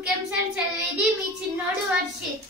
ముఖ్యాంశాలు చదివేది మీ చిన్నోడు వర్షిత్.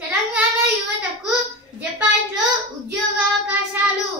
తెలంగాణ యువతకు జపాన్లో ఉద్యోగావకాశాలు.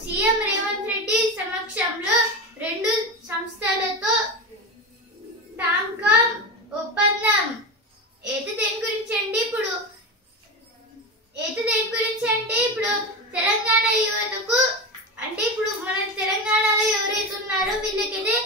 సీఎం రేవంత్ రెడ్డి సమక్షంలో 2 సంస్థలతో టాంకామ్ ఒప్పందం. దేని గురించి అంటే ఇప్పుడు తెలంగాణ యువతకు అంటే ఇప్పుడు మన తెలంగాణలో ఎవరైతే ఉన్నారో వీళ్ళకైతే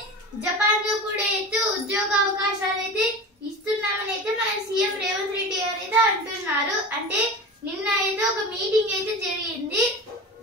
జపాన్ లో కూడా అయితే ఉద్యోగ అవకాశాలు అయితే ఇస్తున్నామని అయితే మన సీఎం రేవంత్ రెడ్డి గారు అయితే అంటున్నారు. అంటే నిన్న అయితే ఒక మీటింగ్ అయితే జరిగింది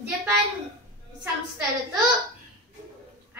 జపాన్ సంస్థలతో.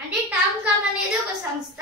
అంటే టాంకామ్ అనేది ఒక సంస్థ.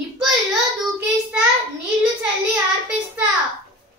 నిప్పుల్లో దూకేస్తా, నీళ్లు చల్లి ఆర్పేస్తా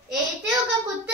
అయితే ఒక కొత్త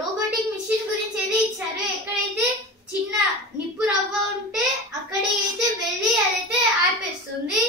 రోబోటిక్ మిషన్ గురించి అయితే ఇచ్చారు. ఎక్కడైతే చిన్న నిప్పు రవ్వ ఉంటే అక్కడ అయితే వెళ్ళి అదైతే ఆర్పేస్తుంది.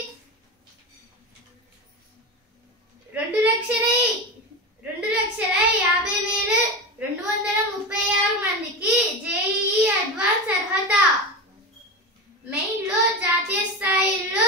2,50,236 మందికి జేఈఈ అడ్వాన్స్ అర్హత. మెయిన్ లో జాతీయ స్థాయిలో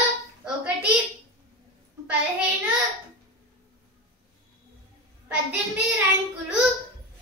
18 ర్యాంకులు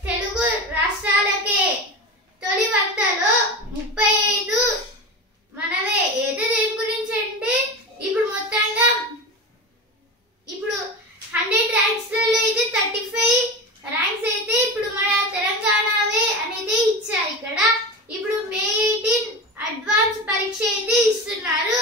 తెలుగు రాష్ట్రాలకే. తొలి వక్తలో 35 మనవే. దేని గురించి అంటే ఇప్పుడు మొత్తంగా ఇప్పుడు 100 ర్యాంక్స్ లో అయితే 35 ర్యాంక్స్ అయితే ఇప్పుడు మన తెలంగాణవే అనేది ఇచ్చారు. ఇక్కడ ఇప్పుడు May 18 అడ్వాన్స్ పరీక్ష అయితే ఇస్తున్నారు.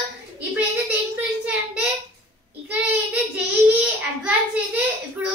ఇప్పుడైతే దేని గురించి అంటే ఇక్కడ అయితే జేఈఈ అడ్వాన్స్ అయితే ఇప్పుడు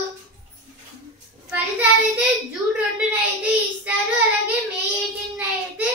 ఫలితాలు అయితే జూన్ 2న అయితే ఇస్తారు. అలాగే May 18న అయితే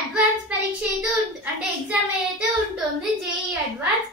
అడ్వాన్స్ పరీక్ష అయితే అంటే ఎగ్జామ్ అయితే ఉంటుంది జేఈఈ అడ్వాన్స్.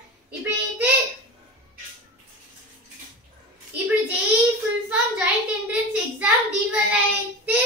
ఇప్పుడు JEE full form joint entrance exam. దీనివల్ల అయితే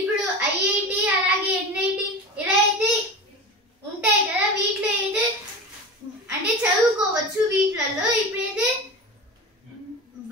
ఇప్పుడు ఐఐటి అలాగే ఎన్ఐటి ఇలా అయితే ఉంటాయి కదా, వీటిలో అయితే అంటే చదువుకోవచ్చు. వీటిలలో ఇప్పుడైతే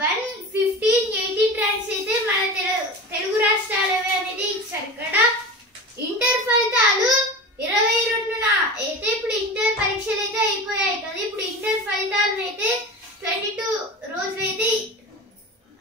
115-18 ర్యాంక్స్ అయితే మన తెలుగు రాష్ట్రాలవే అనేది ఇచ్చారు. ఇక్కడ ఇంటర్ ఫలితాలు 22న అయితే ఇప్పుడు ఇంటర్ పరీక్షలు అయితే అయిపోయాయి కదా. ఇప్పుడు ఇంటర్ ఫలితాలను అయితే 22 రోజులైతే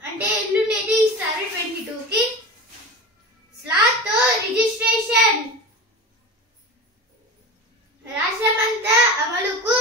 అంటే ఎల్లుండి అయితే ఇస్తారు 22కి. స్లాట్ తో రిజిస్ట్రేషన్. రాష్ట్రమంతా అమలుకు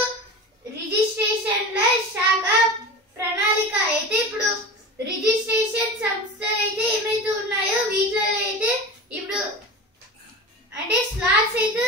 రిజిస్ట్రేషన్ల శాఖ ప్రణాళిక. అయితే ఇప్పుడు రిజిస్ట్రేషన్ సంస్థలు అయితే ఏమైతే ఉన్నాయో వీటిలో అయితే ఇప్పుడు అంటే స్లాట్స్ అయితే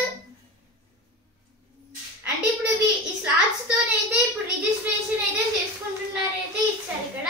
అంటే ఇప్పుడు ఈ స్లాట్స్ తోనైతే ఇప్పుడు రిజిస్ట్రేషన్ అయితే చేసుకుంటున్నారైతే ఇచ్చారు. ఇక్కడ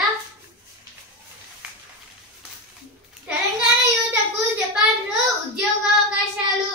తెలంగాణ యువతకు జపాన్ లో ఉద్యోగావకాశాలు.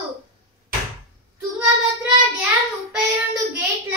తుంగభద్ర డ్యామ్ 32 గేట్ల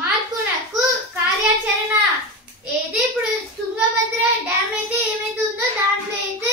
మార్పునకు కార్యాచరణ. ఇప్పుడు తుంగభద్ర డ్యామ్ అయితే ఏమైతే ఉందో దాంట్లో అయితే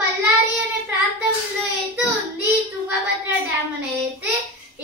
బళ్ళారి అనే ప్రాంతంలో అయితే ఉంది తుంగభద్ర డ్యామ్ అనేది. అయితే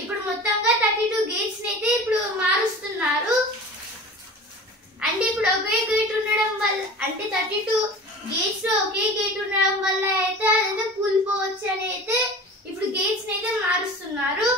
ఇప్పుడు మొత్తంగా 32 గేట్స్ అయితే ఇప్పుడు మారుస్తున్నారు. అంటే ఇప్పుడు ఒకే గేట్ ఉండడం వల్ల అంటే 32 గేట్స్ లో ఒకే గేట్ ఉండడం వల్ల అయితే అదైతే కూలిపోవచ్చు అని అయితే ఇప్పుడు గేట్స్ అయితే మారుస్తున్నారు.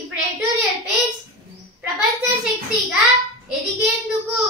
ఇప్పుడు ఎడిటోరియల్ పేజ్. ప్రపంచ శక్తిగా ఎదిగేందుకు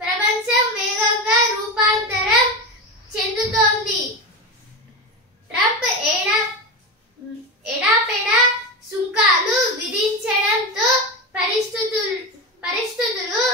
ప్రపంచం వేగంగా రూపాంతరం చెందుతోంది. ట్రంప్ ఎడాపెడా సుంకాలు విధించడంతో పరిస్థితులు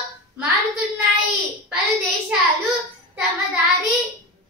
మారుతున్నాయి. పలు దేశాలు తమ దారి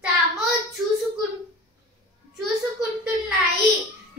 తాము చూసుకుంటున్నాయి.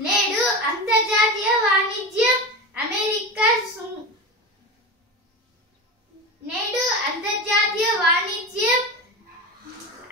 నేడు అంతర్జాతీయ వాణిజ్యం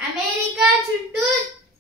అమెరికా చుట్టూ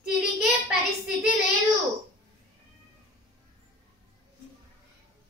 తిరిగే పరిస్థితి లేదు.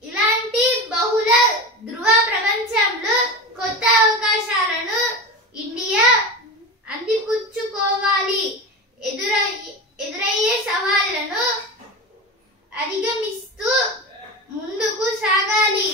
ఇలాంటి బహుళ ధృవ ప్రపంచంలో కొత్త అవకాశాలను ఇండియా అందిపుచ్చుకోవాలి. ఎదురయ్యే సవాళ్లను అధిగమిస్తూ ముందుకు సాగాలి.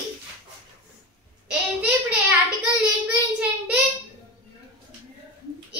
ఇప్పుడు ఈ ఆర్టికల్ దేని గురించి అంటే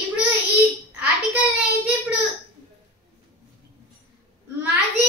ఇప్పుడు ఈ ఆర్టికల్ అయితే ఇప్పుడు మాజీ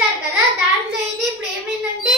చేశారు కదా, దాంట్లో అయితే ఇప్పుడు ఏమైందంటే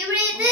ఇప్పుడైతే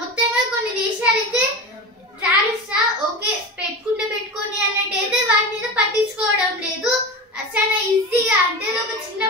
మొత్తంగా కొన్ని దేశాలు అయితే టారిఫ్స్ ఓకే పెట్టుకొని అన్నట్టయితే వాటి మీద పట్టించుకోవడం లేదు. చాలా ఈజీగా అంటే ఒక చిన్న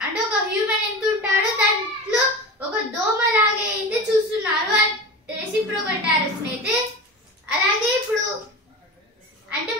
అంటే ఒక హ్యూమన్ ఎంత ఉంటాడో దాంట్లో ఒక దోమ లాగే అయితే చూస్తున్నారు రెసిప్రోకల్ టారిఫ్స్ అయితే. అలాగే ఇప్పుడు అంటే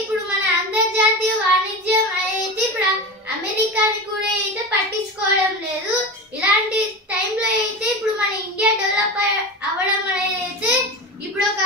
ఇప్పుడు మన అంతర్జాతీయ వాణిజ్యం అయితే ఇప్పుడు అమెరికాని కూడా అయితే పట్టించుకోవడం లేదు. ఇలాంటి టైంలో అయితే ఇప్పుడు మన ఇండియా డెవలప్ అవ్వడం అనేది అయితే ఇప్పుడు ఒక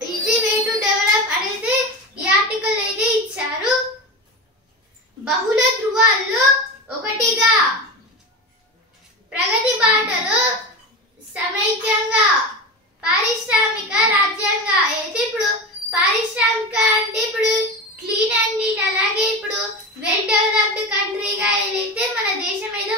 ఈజీ వే టు డెవలప్ అనేది ఈ ఆర్టికల్ అయితే ఇచ్చారు. బహుళ ధృవాల్లో ఒకటిగా ప్రగతి బాటలో సమైక్యంగా పారిశ్రామిక రాజ్యాంగ అయితే ఇప్పుడు పారిశ్రామిక అంటే ఇప్పుడు క్లీన్ అండ్ నీట్, అలాగే ఇప్పుడు వెల్ డెవలప్డ్ కంట్రీగా ఏదైతే మన దేశం ఏదో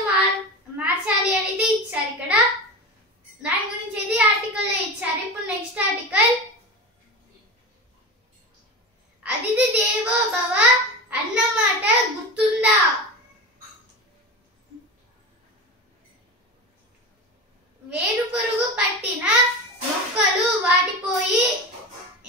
మార్చాలి అనేది ఇచ్చారు ఇక్కడ. దాని గురించి ఇది ఆర్టికల్ లో ఇచ్చారు. ఇప్పుడు నెక్స్ట్ ఆర్టికల్, అతిథి దేవో భవ అన్నమాట గుర్తుందా? వేరు పురుగు పట్టిన మొక్కలు వాడిపోయి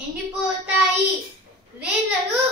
ఎండిపోతాయి, వేర్లను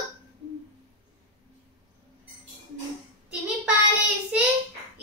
తినిపారేసి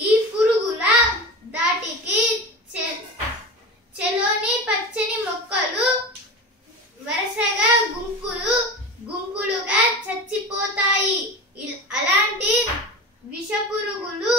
ఈ పురుగుల దాటికి చెలోని పచ్చని మొక్కలు వరుసగా గుంపులుగా చచ్చిపోతాయి. అలాంటి విష పురుగులు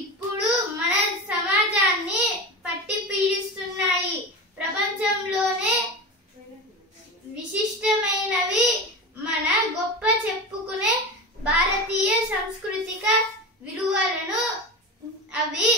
ఇప్పుడు మన సమాజాన్ని పట్టి పీడిస్తున్నాయి. ప్రపంచంలోనే విశిష్టమైనవి మన గొప్ప చెప్పుకునే భారతీయ సాంస్కృతిక విలువలను అవి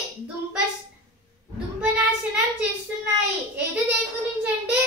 దుంపనాశనం చేస్తున్నాయి. ఏది దేని గురించి అంటే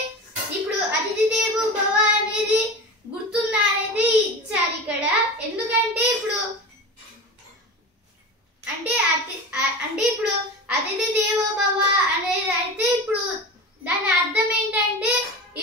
ఇప్పుడు అతిథి దేవో భవ అనేది గుర్తుందా అనేది ఇచ్చారు ఇక్కడ. ఎందుకంటే ఇప్పుడు అంటే ఇప్పుడు అతిథి దేవో భవ అనేది అయితే ఇప్పుడు దాని అర్థం ఏంటంటే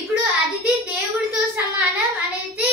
ఇప్పుడు అతిథి దేవుడితో సమానం అనేది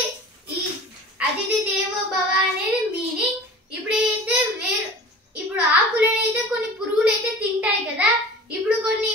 ఈ అతిథి దేవో భవ అనేది మీనింగ్. ఇప్పుడైతే ఇప్పుడు ఆకులను అయితే కొన్ని పురుగులు అయితే తింటాయి కదా, ఇప్పుడు కొన్ని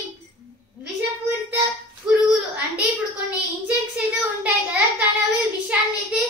విషపూరిత పురుగులు అంటే ఇప్పుడు కొన్ని ఇన్సెక్ట్స్ అయితే ఉంటాయి కదా, కానీ అవి విషాన్ని అయితే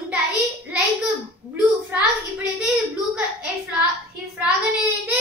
ఉంటాయి. లైక్ బ్లూ ఫ్రాగ్, ఇప్పుడైతే ఈ ఫ్రాగ్ అనేది అయితే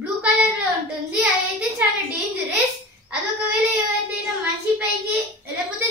బ్లూ కలర్ లో ఉంటుంది. అదైతే చాలా డేంజరస్. అది ఒకవేళ ఎవరైనా మనిషి పైకి లేకపోతే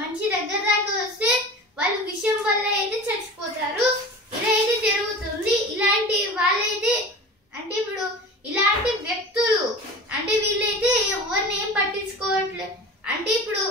మనిషి దగ్గర దాకా వస్తే వాళ్ళు విషయం వల్ల అయితే చచ్చిపోతారు. ఇలా అయితే జరుగుతుంది. ఇలాంటి వాళ్ళైతే అంటే ఇప్పుడు ఇలాంటి వ్యక్తులు అంటే వీళ్ళైతే ఎవరిని ఏం పట్టించుకోవట్లేదు. అంటే ఇప్పుడు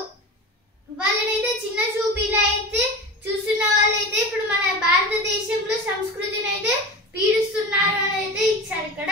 వాళ్ళనైతే చిన్న చూపు ఇలా అయితే చూస్తున్న వాళ్ళైతే ఇప్పుడు మన భారతదేశంలో సంస్కృతిని అయితే పీడిస్తున్నారు అని అయితే ఇచ్చారు ఇక్కడ.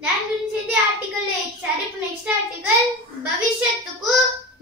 దాని గురించి అయితే ఆర్టికల్ ఇచ్చారు. ఇప్పుడు నెక్స్ట్ ఆర్టికల్, భవిష్యత్తుకు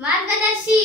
మార్గదర్శి.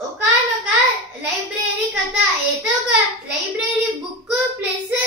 ఒకనొక లైబ్రరీ కథ అయితే ఒక లైబ్రరీ బుక్ ప్లస్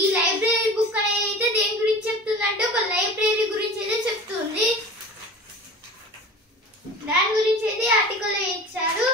ఈ లైబ్రరీ బుక్ అనేది అయితే దేని గురించి చెప్తుందంటే ఒక లైబ్రరీ గురించి అయితే చెప్తుంది. దాని గురించి అయితే ఆర్టికల్ ఇచ్చారు.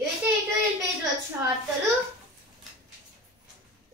ఇవైతే ఎడిటోరియల్ పేజ్ లో వచ్చిన వార్తలు.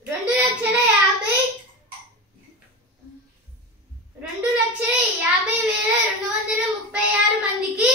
2,50,236 మందికి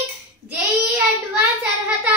జేఈఈ అడ్వాన్స్ అర్హత.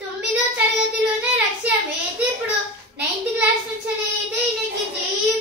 9వ తరగతిలోనే లక్ష్యం. అయితే ఇప్పుడు 9th క్లాస్ నుంచి అయితే ఈయనకి జేఈఈ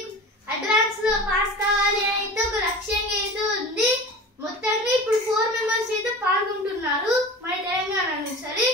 అడ్వాన్స్ లో పాస్ కావాలి అయితే ఒక లక్ష్యంగా అయితే ఉంది. మొత్తంగా ఇప్పుడు 4 మెంబర్స్ అయితే పాల్గొంటున్నారు మన తెలంగాణ నుంచి.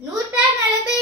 140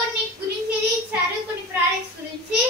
కొన్ని గురించి ఇచ్చారు, కొన్ని ప్రాడక్ట్స్ గురించి.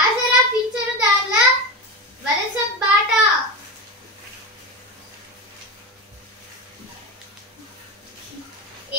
ఆసరా పింఛనుదారుల వలస బాట.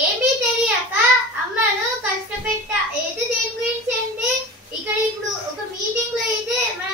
ఏమీ తెలియక అమ్మను కష్టపెట్ట. ఏది దేని గురించి అంటే ఇక్కడ ఇప్పుడు ఒక మీటింగ్ లో అయితే మన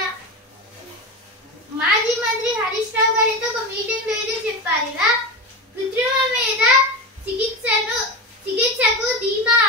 మాజీ మంత్రి హరీష్ రావు గారు అయితే ఒక మీటింగ్ లో అయితే చెప్పారు, ఇలా కృత్రిమ మీద చికిత్సకు ధీమా.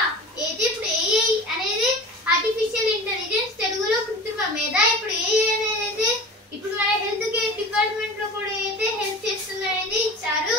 ఏది ఇప్పుడు ఏఐ అనేది ఆర్టిఫిషియల్ ఇంటెలిజెన్స్, తెలుగులో కృత్రిమ మీద. ఇప్పుడు ఏఐ అనేది ఇప్పుడు మన హెల్త్ కేర్ డిపార్ట్మెంట్ లో కూడా అయితే హెల్ప్ చేస్తుంది అనేది ఇచ్చారు.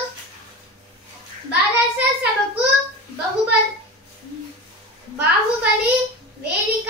బాలాస సభకు బాహుబలి వేదిక.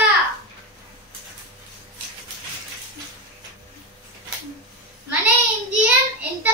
మన ఇండియం ఎంత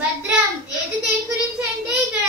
భద్రం. ఏది దేని గురించి అంటే ఇక్కడ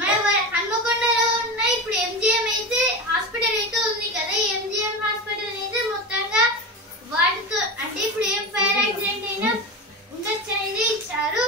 మన హన్మకొండలో ఉన్న ఇప్పుడు ఎంజిఎం అయితే హాస్పిటల్ అయితే ఉంది కదా, ఎంజిఎం హాస్పిటల్ అయితే మొత్తంగా వాటితో అంటే ఇప్పుడు ఏం ఫైర్ యాక్సిడెంట్ అయినా ఉండొచ్చు అనేది ఇచ్చారు.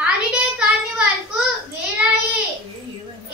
హాలిడే కార్నివాల్ కు వేలాయే.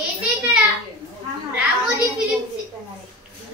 అయితే ఇక్కడ రామోజీ ఫిలిమ్స్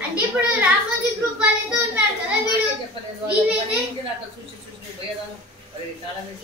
అంటే ఇప్పుడు రామోజీ గ్రూప్ వాళ్ళైతే ఉన్నారు కదా, వీళ్ళైతే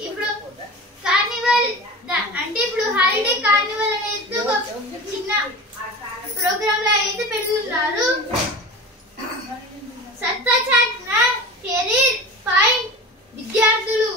ఇప్పుడు కార్నివాల్ అంటే ఇప్పుడు హాలిడే కార్నివాల్ అనేది ఒక చిన్న ప్రోగ్రామ్ లా అయితే పెడుతున్నారు. సత్తా చాటిన కెరీర్ పాయింట్ విద్యార్థులు.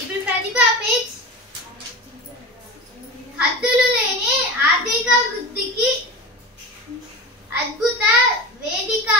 ఇప్పుడు ప్రతిభ పేజ్. హద్దులు లేని ఆర్థిక వృద్ధికి అద్భుత వేదిక.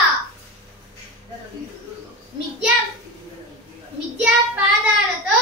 మిథ్యాపాదాలతో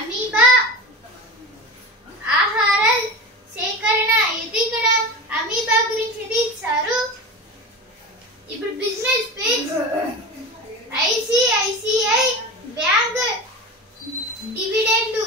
అమీబా ఆహార సేకరణ. ఇది ఇక్కడ అమీబా గురించి ఇచ్చారు. ఇప్పుడు business page. ICICI bank dividend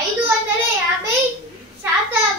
550%.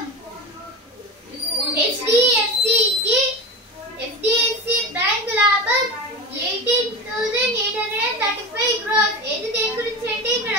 HDFC bank లాభం 18,835 crores. ఏది దేని గురించి అంటే ఇక్కడ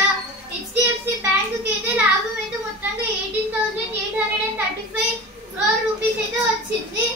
HDFC బ్యాంక్ కి అయితే లాభం అయితే మొత్తంగా 18,835 crore రూపీస్ అయితే వచ్చింది.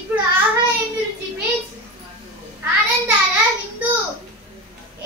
ఇప్పుడు ఆహా అభిరుచి పేజ్. ఆనందాల విందు.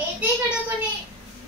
అయితే ఇక్కడ కొన్ని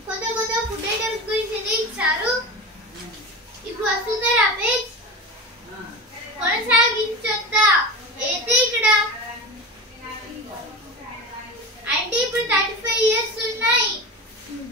కొత్త ఫుడ్ ఐటమ్స్ గురించి ఇచ్చారు. ఇప్పుడు వసుంధర పేజ్. కొనసాగించొద్దా. అయితే ఇక్కడ అంటే ఇప్పుడు 35 years ఉన్నాయి,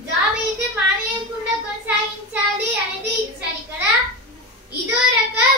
జాబ్ అయితే మానేయకుండా కొనసాగించాలి అనేది ఇచ్చారు. ఇక్కడ ఇదో రకం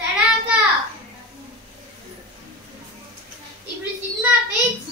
తడాకా. ఇప్పుడు సినిమా పేజ్.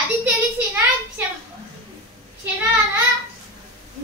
అది తెలిసిన క్షణాన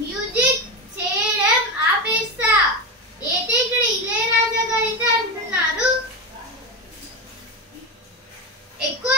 మ్యూజిక్ చేయడం ఆపేస్తా. అయితే ఇక్కడ ఇళయరాజా గారు అయితే అంటున్నారు ఎక్కువ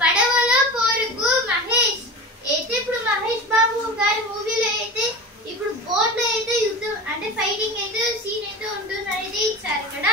పడవలో పోరుకు మహేష్. అయితే ఇప్పుడు మహేష్ బాబు గారి మూవీలో అయితే ఇప్పుడు బోట్ లో అయితే యుద్ధం అంటే ఫైటింగ్ అయితే సీన్ అయితే ఉంటుంది అనేది ఇచ్చారు ఇక్కడ.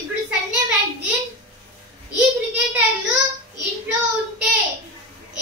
ఇప్పుడు సండే మ్యాగజైన్. ఈ క్రికెటర్లు ఇంట్లో ఉంటే.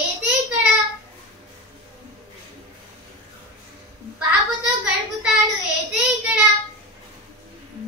అయితే ఇక్కడ పాపతో గడుపుతాడు. అయితే ఇక్కడ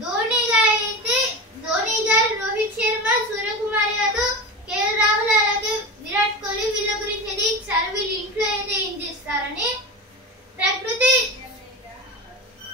ధోని గారు రోహిత్ శర్మ, సూర్యకుమార్ యాదవ్, కేఎల్ రాహుల్ అలాగే విరాట్ కోహ్లీ వీళ్ళ గురించి అయితే ఇచ్చారు. వీళ్ళు ఇంట్లో అయితే ఏం చేస్తారని.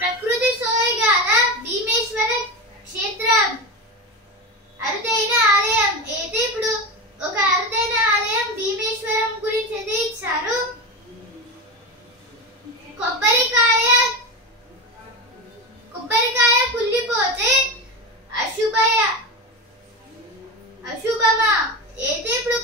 ప్రకృతి సోయగాల భీమేశ్వర క్షేత్రం అరుదైన ఆలయం. అయితే ఇప్పుడు ఒక అరుదైన ఆలయం భీమేశ్వరం గురించి అయితే ఇచ్చారు. కొబ్బరికాయ కుళ్ళిపోతే అశుభమా. అయితే ఇప్పుడు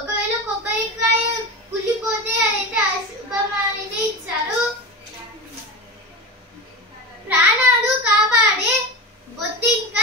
ఒకవేళ కొబ్బరికాయ కుళ్ళిపోతే అదైతే అశుభమా అనేది ఇచ్చారు. ప్రాణాలు కాపాడే బొద్దింక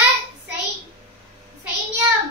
సైన్యం.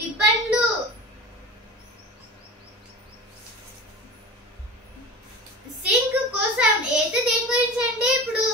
రిబ్బన్లు, సింక్ కోసం అయితే దేని గురించి అంటే ఇప్పుడు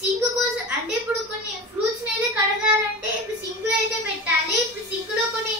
సింక్ కోసం అంటే ఇప్పుడు కొన్ని ఫ్రూట్స్ అయితే కడగాలంటే ఇప్పుడు సింక్ లో అయితే పెట్టాలి. ఇప్పుడు సింక్ లో కొన్ని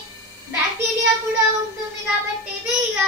బ్యాక్టీరియా కూడా ఉంటుంది కాబట్టి అయితే ఇక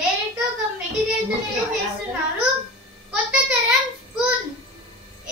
డైరెక్ట్ ఒక మెటీరియల్ తో చేస్తున్నారు. కొత్త తరం స్పూన్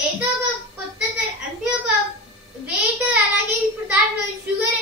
ఏదో ఒక కొత్త తరం అంటే ఒక వెయిట్, అలాగే ఇప్పుడు దాంట్లో షుగర్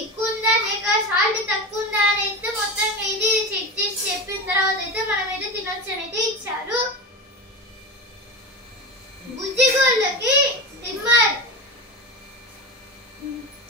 ఎక్కువ ఉందా లేక సాల్ట్ తక్కువ ఉందా అని అయితే మొత్తం ఇది చెక్ చేసి చెప్పిన తర్వాత అయితే మనం అయితే తినొచ్చు అని అయితే ఇచ్చారు. బుజ్జిగోళ్ళకి తిమ్మర్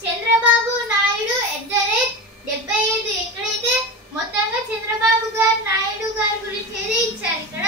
చంద్రబాబు నాయుడు @75 ఎక్కడైతే మొత్తంగా చంద్రబాబు గారు నాయుడు గారి గురించి అయితే ఇచ్చారు. ఇక్కడ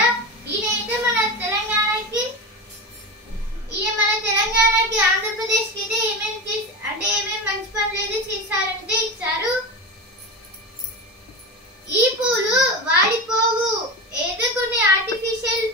ఈయన మన తెలంగాణకి ఆంధ్రప్రదేశ్ కి అయితే ఏమేమి మంచి పనులు అయితే చేశారంటే ఇచ్చారు. ఈ పూలు వాడిపోవు ఏదో కొన్ని ఆర్టిఫిషియల్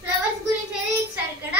ఫ్లవర్స్ గురించి అయితే ఇచ్చారు. ఇక్కడ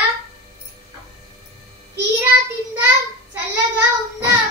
కీరా తిందాం చల్లగా ఉందాం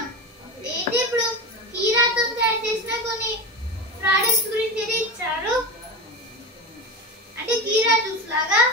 అయితే ఇప్పుడు కీరాతో తయారు చేసిన కొన్ని ప్రొడక్ట్స్ గురించి అయితే ఇచ్చారు. అంటే కీరా జ్యూస్ లాగా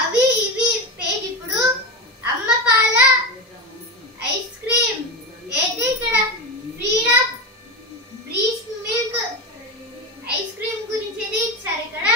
అవి ఇవి పేజ్. ఇప్పుడు అమ్మ పాల ఐస్ క్రీమ్ అయితే ఇక్కడ freedom breast milk ice cream గురించి అయితే ఇచ్చారు. ఇక్కడ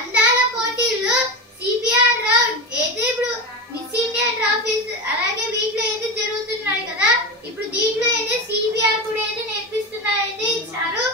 అందాల పోటీల్లో సిబిఆర్ రౌండ్ అయితే ఇప్పుడు మిస్ ఇండియా ట్రాఫీస్ అలాగే వీటిలో అయితే జరుగుతున్నాయి కదా, ఇప్పుడు దీంట్లో అయితే సిబిఆర్ కూడా అయితే నేర్పిస్తున్నారు అయితే ఇచ్చారు.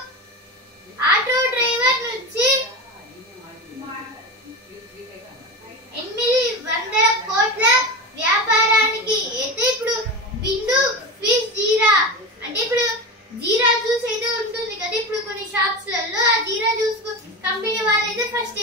ఆటో డ్రైవర్ నుంచి 800 కోట్ల వ్యాపారానికి అయితే ఇప్పుడు బిందు ఫిష్ జీరా అంటే ఇప్పుడు జీరా జ్యూస్ అయితే ఉంటుంది కదా, ఇప్పుడు కొన్ని షాప్స్ లలో ఆ జీరా జ్యూస్ కంపెనీ వాళ్ళు అయితే ఫస్ట్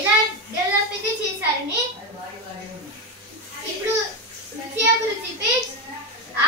ఎలా డెవలప్ అయితే చేశారని ఇప్పుడు రుచి అభివృద్ధి పేజ్.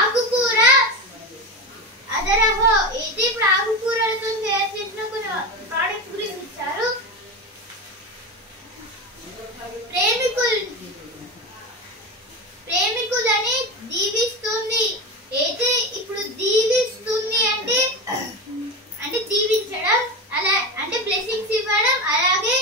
ఆకుకూర అదరహో అయితే ఇప్పుడు ఆకుకూరలతో తయారు చేసిన కొన్ని ప్రొడక్ట్స్ గురించి ఇచ్చారు. ప్రేమికులని దీవిస్తుంది అయితే ఇప్పుడు దీవిస్తుంది అంటే దీవించడం అలా అంటే బ్లెస్సింగ్స్ ఇవ్వడం, అలాగే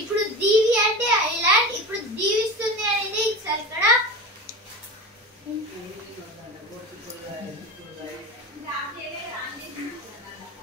ఇప్పుడు దీవి అంటే ఐలాండ్ ఇప్పుడు దీవిస్తుంది అనేది ఇచ్చారు. ఇక్కడ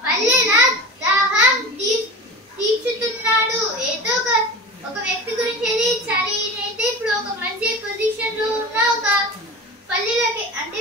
పల్లెల దాహం తీర్చుతున్నాడు ఏదో ఒక వ్యక్తి గురించి ఏది ఇచ్చారు. ఈయనైతే ఇప్పుడు ఒక మంచి పొజిషన్ లో ఉన్న ఒక పల్లెలకి అంటే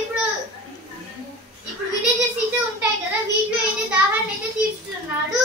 ఇప్పుడు విలేజెస్ అయితే ఉంటాయి కదా, వీటిలో అయితే దాహాన్ని అయితే తీర్చుతున్నాడు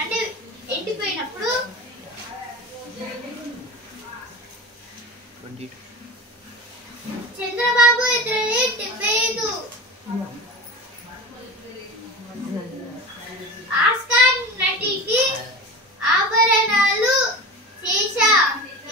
అంటే ఎండిపోయినప్పుడు. చంద్రబాబు ఎదురే 75 ఆస్కార్ నటికి ఆభరణాలు చేశా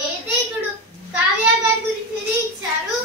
అయితే ఇప్పుడు కావ్య గారి గురించి ఇచ్చారు.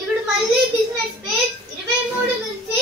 ఇప్పుడు మళ్ళీ బిజినెస్ పేజ్ 23 నుంచి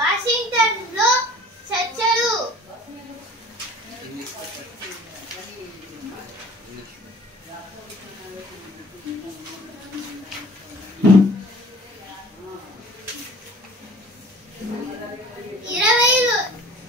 వాషింగ్టన్ లో చర్చలు.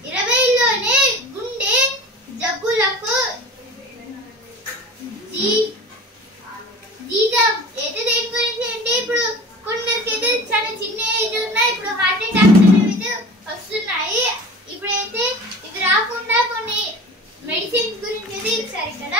ఇరవైలోనే గుండె జబ్బులకు జీతం అయితే దేని గురించి అంటే ఇప్పుడు కొందరికి అయితే చాలా చిన్న ఏజ్ ఉన్నా ఇప్పుడు హార్ట్ అటాక్స్ అనేవి వస్తున్నాయి. ఇప్పుడైతే ఇవి రాకుండా కొన్ని మెడిసిన్స్ గురించి అయితే ఇచ్చారు. ఇక్కడ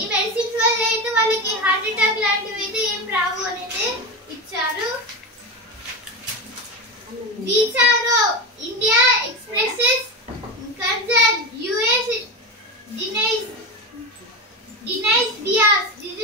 ఈ మెడిసిన్స్ వల్ల అయితే వాళ్ళకి హార్ట్ అటాక్ లాంటివి అయితే ఏం రావు అనేది ఇచ్చారు. వీసాలో India expresses concern US denies bias. This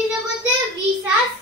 is about the visas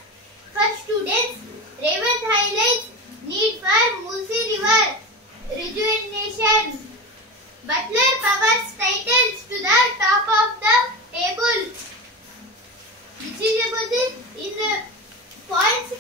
for students. Revant highlights need for Mulsi River rejuvenation. Butler powers titles to the top of the table. This is about in the points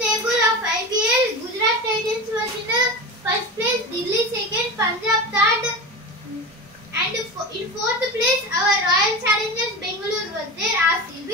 Punjab third, and in fourth place our Royal Challengers Bengaluru was there, RCB.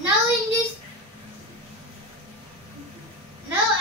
Now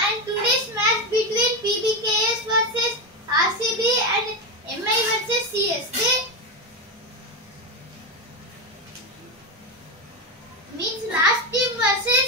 and today's match between PBKS versus RCB and MI versus CSK means last team versus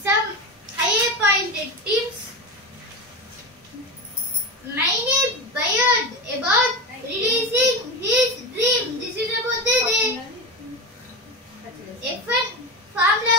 some higher pointed teams. Many Bayard about releasing his dream. This is about the F1 Formula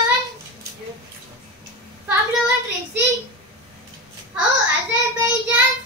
1 racing. How Azerbaijan's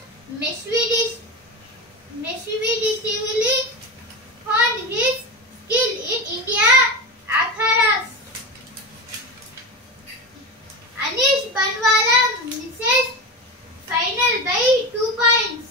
Meshvidishvili honed his skill in India Akharas. Anish Banwala misses final by 2 points.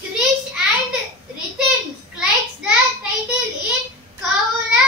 Krish and Ritin claims the title in Kuala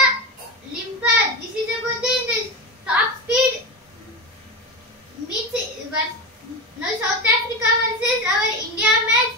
Lumpur. This is about the top speed meets now South Africa versus our India match.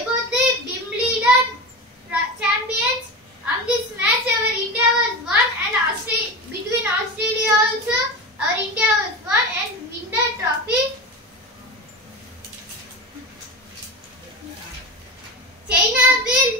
About the Wimbledon champions. On this match our India was won, and between Australia also our India was won and win the trophy. China will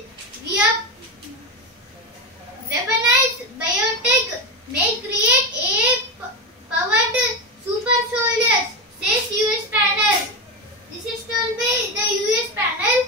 weaponize biotech may create AI-powered super soldiers, says US panel. This is told by the US panel.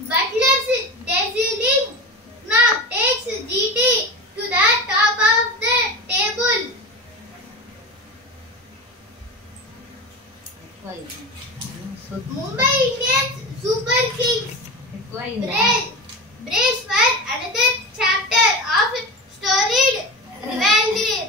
Butler's dazzling knock takes GT to the top of the table. Mumbai Indians Super Kings brace for another chapter of storied rivalry.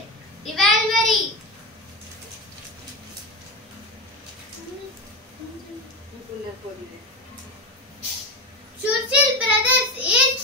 Churchill brothers is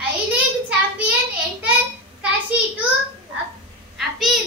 I-League champion enter Kashi to appeal.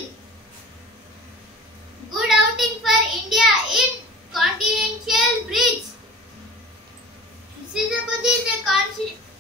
Good outing for India in Continental Bridge. This is about the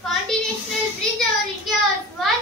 Continental Bridge our India was won.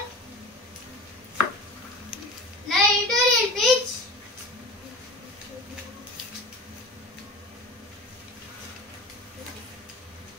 Now editorial page.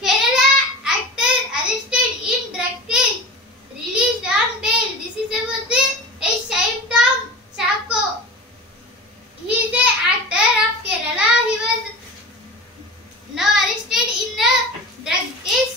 Kerala actor arrested in drug case released on bail. This is about the Shime Tom Chako. He is an actor of Kerala. He was now arrested in the drug case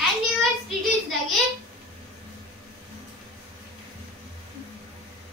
and he was released again.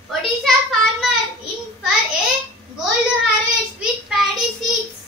Odisha farmer in for a gold harvest with paddy seeds.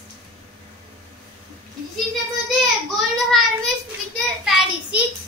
This is about the gold harvest with the paddy seeds.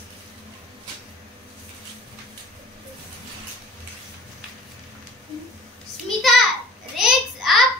Smita rakes up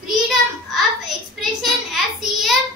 freedom of expression as CM.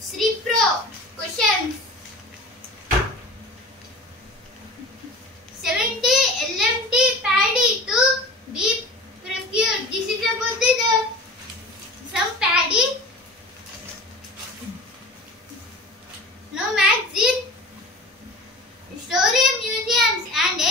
Sri Pro questions. 70 LMT paddy to be procured. This is about some paddy. No magazine. Story museums and a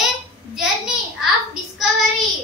journey of discovery.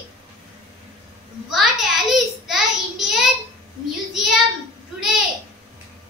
What Alice the Indian Museum today?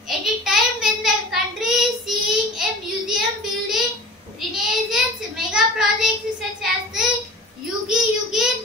At a time when the country is seeing a museum building renaissance, mega projects such as the Yugi Yugan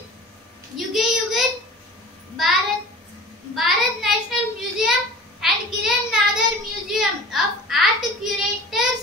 Bharat National Museum and Kiran Nadar Museum of Art curators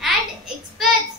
and experts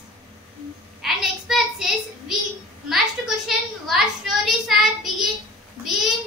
says we must question what stories are being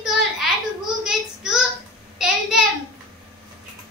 told and who gets to tell them.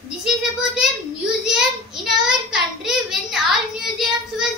This is about a museum in our country. When our museums was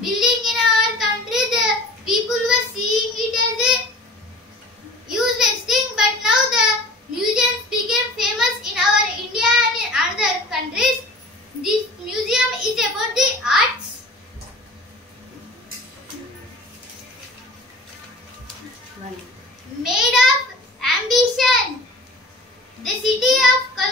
building in our country, the people were seeing it as a useless thing, but now the museums became famous in our India and in other countries. This museum is about the arts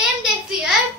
time they feared.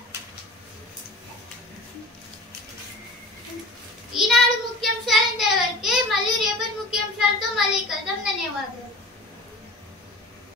ఈనాడు ముఖ్యాంశాలు ఇంతవరకే. మళ్ళీ రేపటి ముఖ్యాంశాలతో మళ్ళీ కలుద్దాం. ధన్యవాదాలు.